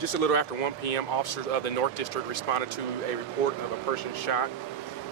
Just a little after 1 p.m., officers of the North District responded to a report of a person shot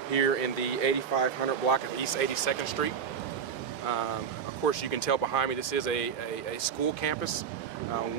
here in the 8500 block of East 82nd Street. Of course, you can tell behind me this is a school campus,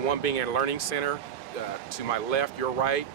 one being a learning center to my left, your right,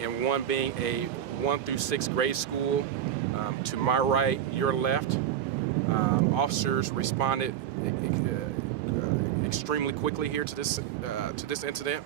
and one being a 1 through 6th grade school to my right, your left. Officers responded extremely quickly here to this incident.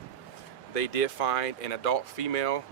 They did find an adult female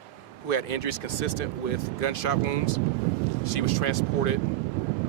who had injuries consistent with gunshot wounds. She was transported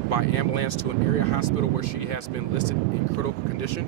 by ambulance to an area hospital where she has been listed in critical condition.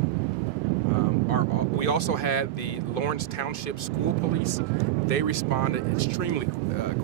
We also had the Lawrence Township School Police. They responded extremely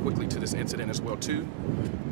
quickly to this incident as well too.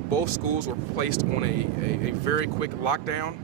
Both schools were placed on a very quick lockdown.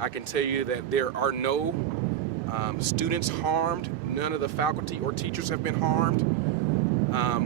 I can tell you that there are no students harmed. None of the faculty or teachers have been harmed.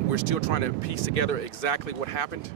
We're still trying to piece together exactly what happened.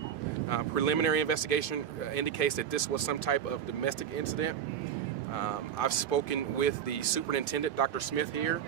Preliminary investigation indicates that this was some type of domestic incident. I've spoken with the superintendent, Dr. Smith here.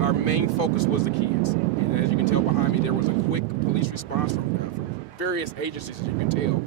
Our main focus was the kids. And as you can tell behind me, there was a quick police response from various agencies, as you can tell.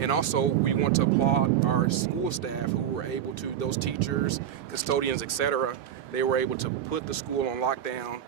And also, we want to applaud our school staff who were able to, those teachers, custodians, etc. They were able to put the school on lockdown,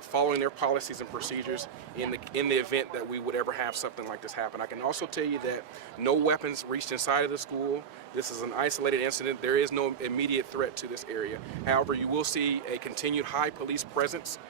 following their policies and procedures in the event that we would ever have something like this happen. I can also tell you that no weapons reached inside of the school. This is an isolated incident. There is no immediate threat to this area. However, you will see a continued high police presence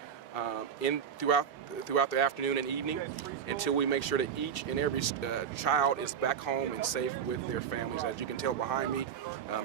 throughout the afternoon and evening until we make sure that each and every child is back home and safe with their families. As you can tell behind me,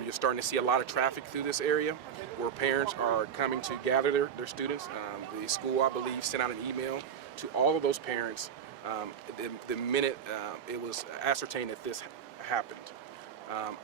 you're starting to see a lot of traffic through this area where parents are coming to gather their students. The school, I believe, sent out an email to all of those parents the minute it was ascertained that this happened.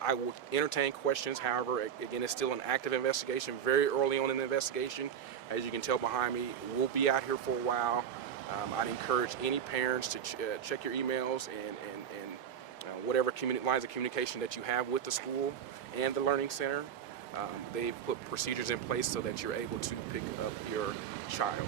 I will entertain questions. However, again, it's still an active investigation, very early on in the investigation. As you can tell behind me, we'll be out here for a while. I'd encourage any parents to check your emails and whatever lines of communication that you have with the school and the learning center. They've put procedures in place so that you're able to pick up your child.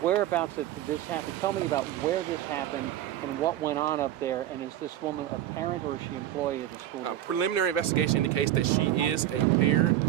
Whereabouts did this happen? Tell me about where this happened and what went on up there, and is this woman a parent or is she employee of the school? Preliminary investigation indicates that she is a parent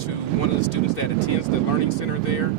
to one of the students that attends the learning center there.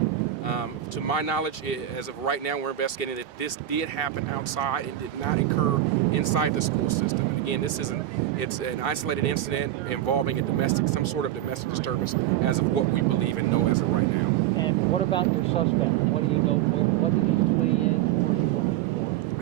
To my knowledge, as of right now, we're investigating that this did happen outside and did not occur inside the school system. And again, it's an isolated incident involving some sort of domestic disturbance as of what we believe and know as of right now. And what about your suspect? What do you know? What did he flee in?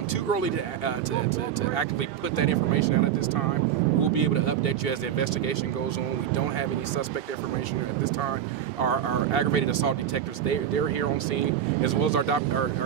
Too early to actively put that information out at this time. We'll be able to update you as the investigation goes on. We don't have any suspect information at this time. Our aggravated assault detectives, they're here on scene, as well as our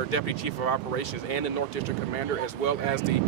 Deputy Chief of Operations and the North District Commander, as well as the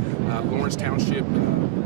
Lawrence Township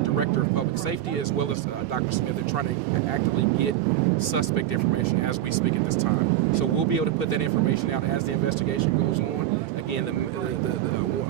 Director of Public Safety, as well as Dr. Smith. They're trying to actively get suspect information as we speak at this time. So we'll be able to put that information out as the investigation goes on. Again,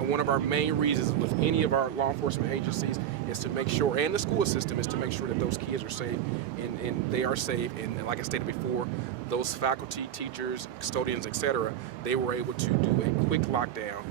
one of our main reasons with any of our law enforcement agencies is to make sure, and the school system is to make sure that those kids are safe and they are safe. And like I stated before, those faculty, teachers, custodians, etc., they were able to do a quick lockdown.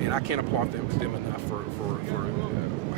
And I can't applaud them enough for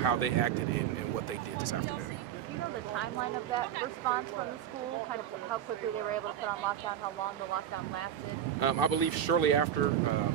how they acted and what they did this afternoon. Do you know the timeline of that response from the school? Kind of how quickly they were able to put on lockdown, how long the lockdown lasted? I believe shortly after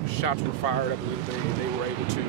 shots were fired, I believe they were able to,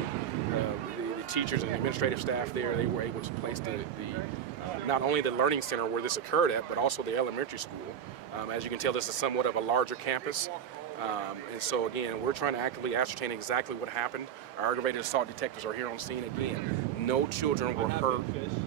the teachers and the administrative staff there, they were able to place not only the learning center where this occurred at, but also the elementary school. As you can tell, this is somewhat of a larger campus. And so again, we're trying to actively ascertain exactly what happened. Our aggravated assault detectives are here on scene again. No children were hurt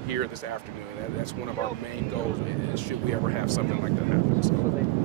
here this afternoon. That's one of our main goals, should we ever have something like that happen. So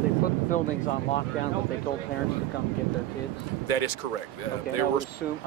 they put the buildings on lockdown, but they told parents to come get their kids? That is correct. Okay, I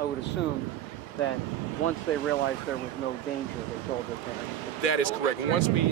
would assume that once they realized there was no danger, they told their parents. That is correct. And once the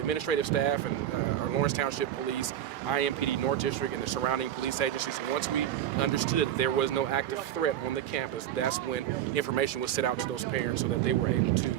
administrative staff and our Lawrence Township Police, IMPD North District, and the surrounding police agencies, once we understood that there was no active threat on the campus, that's when information was sent out to those parents so that they were able to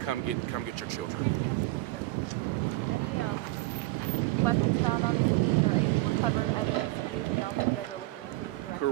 come get your children. Any weapons found on the scene or any recovered evidence?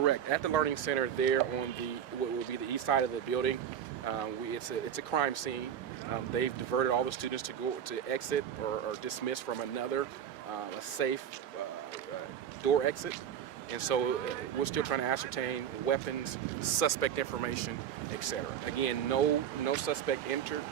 Correct. At the Learning Center there on what will be the east side of the building, it's a crime scene. They've diverted all the students to go to exit or dismiss from another a safe door exit. And so we're still trying to ascertain weapons, suspect information, etc. Again, no suspect entered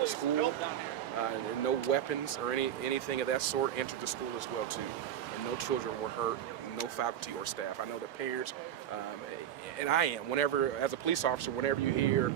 the school, no weapons or anything of that sort entered the school as well too, and no children were hurt, no faculty or staff. I know the parents, and I am. Whenever, as a police officer, whenever you hear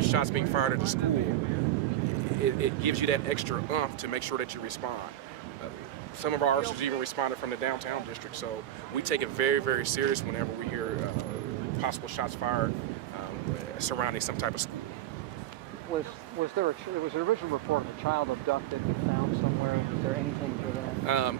shots being fired at the school, it gives you that extra oomph to make sure that you respond. Some of our officers even responded from the downtown district, so we take it very, very serious whenever we hear possible shots fired surrounding some type of school. Was there an original report of a child abducted and found somewhere? Was there anything to that?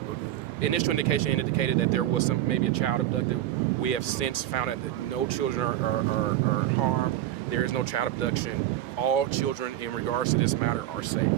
Initial indication indicated that there was maybe a child abducted. We have since found out that no children are harmed. There is no child abduction. All children, in regards to this matter, are safe.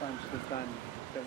Sometimes the time that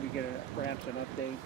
we get perhaps an update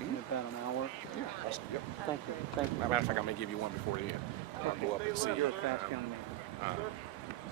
in about an hour. Yeah, awesome. Yep. Thank you. Thank you. As a matter of fact, I may give you one before the end. I'll go up and see. You're a fast young man.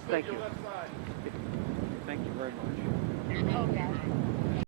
Thank you. Thank you very much. Oh, yeah.